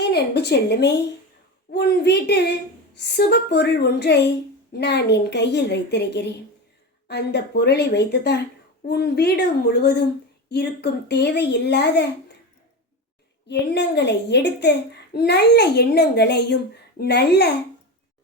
என் அன்பு செல்லுமே, உன் வீட்டில் சுப பொருள் ஒன்றை நான் என் கையில் வைத்திருக்கிறேன். அந்த பொருளை வைத்துதான் உன் வீடு முழுவதும் இருக்கும் தேவையில்லாத எண்ணங்களை எடுத்து நல்ல எண்ணங்களையும் நல்ல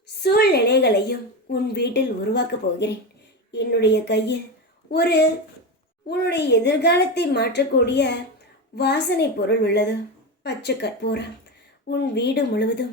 சூழ்நிலைகளையும் உன் வீட்டில் உருவாக்கப் போகிறேன். என்னுடைய கையில் ஒரு உன்னுடைய எதிர்காலத்தை மாற்றக்கூடிய வாசனை பொருள் உள்ளது. பச்சை கற்பூரம். உன் வீடு முழுவதும்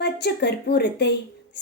பச்சை கற்பூரத்தை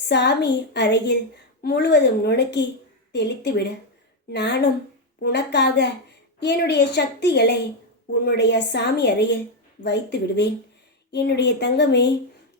சாமி அறையில் முழுவதும் நுணுக்கி தெளித்துவிடு. நானும் உனக்காக என்னுடைய சக்திகளை உன்னுடைய சாமி அறையில் வைத்து விடுவேன். என்னுடைய தங்கமே,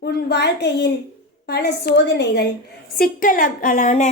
உன் வாழ்க்கையில் பல சோதனைகள், சிக்கல்களான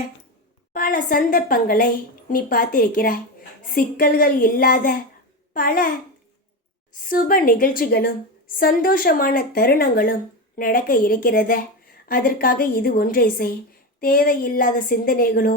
பல சந்தர்ப்பங்களை நீ பார்த்திருக்கிறாய். சிக்கல்கள் இல்லாத பல சுப நிகழ்ச்சிகளும் சந்தோஷமான தருணங்களும் நடக்க இருக்கிறத. அதற்காக இது ஒன்றை செய். தேவையில்லாத சிந்தனைகளோ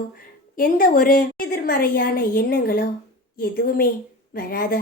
எந்த ஒரு எதிர்மறையான எண்ணங்களோ எதுவுமே வராத.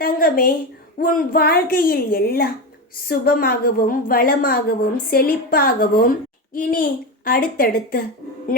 தங்கமே, உன் வாழ்க்கையில் எல்லாம் சுபமாகவும் வளமாகவும் செழிப்பாகவும் இனி அடுத்தடுத்து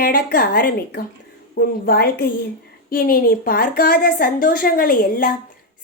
நடக்க ஆரம்பிக்கும். உன் வாழ்க்கையில் இனி நீ பார்க்காத சந்தோஷங்களை எல்லாம்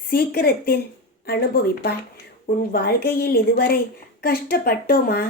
சீக்கிரத்தில் அனுபவிப்பாய். உன் வாழ்க்கையில் இதுவரை கஷ்டப்பட்டோமா,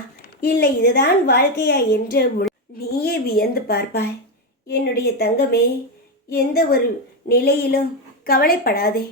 இல்லை இதுதான் வாழ்க்கையா என்று நீயே வியந்து பார்ப்பாய். என்னுடைய தங்கமே, எந்த ஒரு நிலையிலும் கவலைப்படாதே.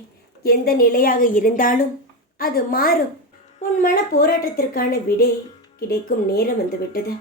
எந்த நிலையாக இருந்தாலும் அது மாறும். உன் மன போராட்டத்திற்கான விடை கிடைக்கும் நேரம் வந்துவிட்டது.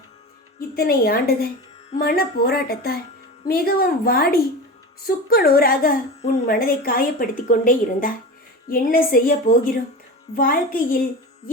இத்தனை ஆண்டுகள் மன போராட்டத்தால் மிகவும் வாடி சுக்குநூறாக உன் மனதை காயப்படுத்தி கொண்டே இருந்தாய். என்ன செய்ய போகிறோம்? வாழ்க்கையில்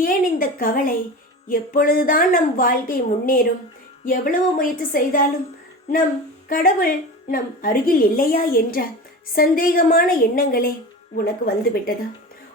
ஏன் இந்த கவலை? எப்பொழுதுதான் நம் வாழ்க்கை முன்னேறும்? எவ்வளவு முயற்சி செய்தாலும் நம் கடவுள் நம் அருகில் இல்லையா என்ற சந்தேகமான எண்ணங்களே உனக்கு வந்துவிட்டது.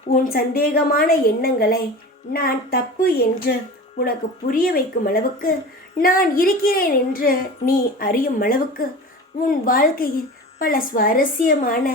உன் சந்தேகமான எண்ணங்களை நான் தப்பு என்று உனக்கு புரிய வைக்கும் அளவுக்கு, நான் இருக்கிறேன் என்று நீ அறியும் அளவுக்கு உன் வாழ்க்கையில் பல சுவாரஸ்யமான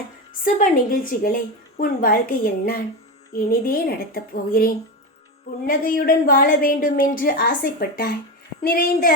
சுப நிகழ்ச்சிகளை உன் வாழ்க்கையில் நான் இனிதே நடத்தப் போகிறேன். புன்னகையுடன் வாழ வேண்டும் என்று ஆசைப்பட்டாய். நிறைந்த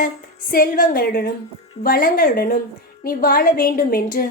செல்வங்களுடனும் வளங்களுடனும் நீ வாழ வேண்டும் என்று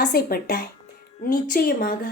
ஆசைப்பட்டாய். நிச்சயமாக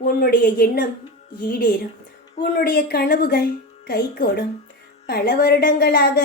உன்னுடைய எண்ணம் ஈடேறும். உன்னுடைய கனவுகள் கைகூடும். பல வருடங்களாக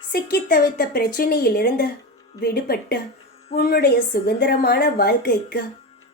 சிக்கித் தவித்த பிரச்சனையிலிருந்து விடுபட்டு உன்னுடைய சுதந்திரமான வாழ்க்கைக்கு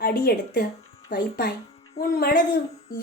அடியெடுத்து வைப்பாய். உன் மனது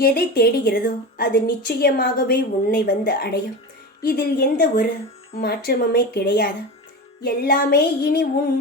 எதை தேடுகிறதோ அது நிச்சயமாகவே உன்னை வந்து அடையும். இதில் எந்த ஒரு மாற்றமுமே கிடையாது. எல்லாமே இனி உன்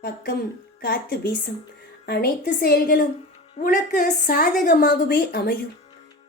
பக்கம் காத்து வீசும். அனைத்து செயல்களும் உனக்கு சாதகமாகவே அமையும்.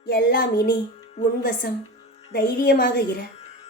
எல்லாம் இனி உன்வசம். தைரியமாக இரு.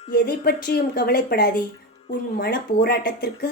எதை பற்றியும் கவலைப்படாதே. உன் மன போராட்டத்திற்கு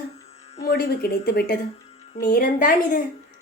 முடிவு கிடைத்து விட்டது. நேரம்தான் இது,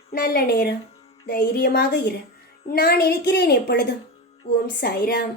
நல்ல நேரம். தைரியமாக இரு. நான் இருக்கிறேன் எப்பொழுதும். ஓம் சாய்ராம்.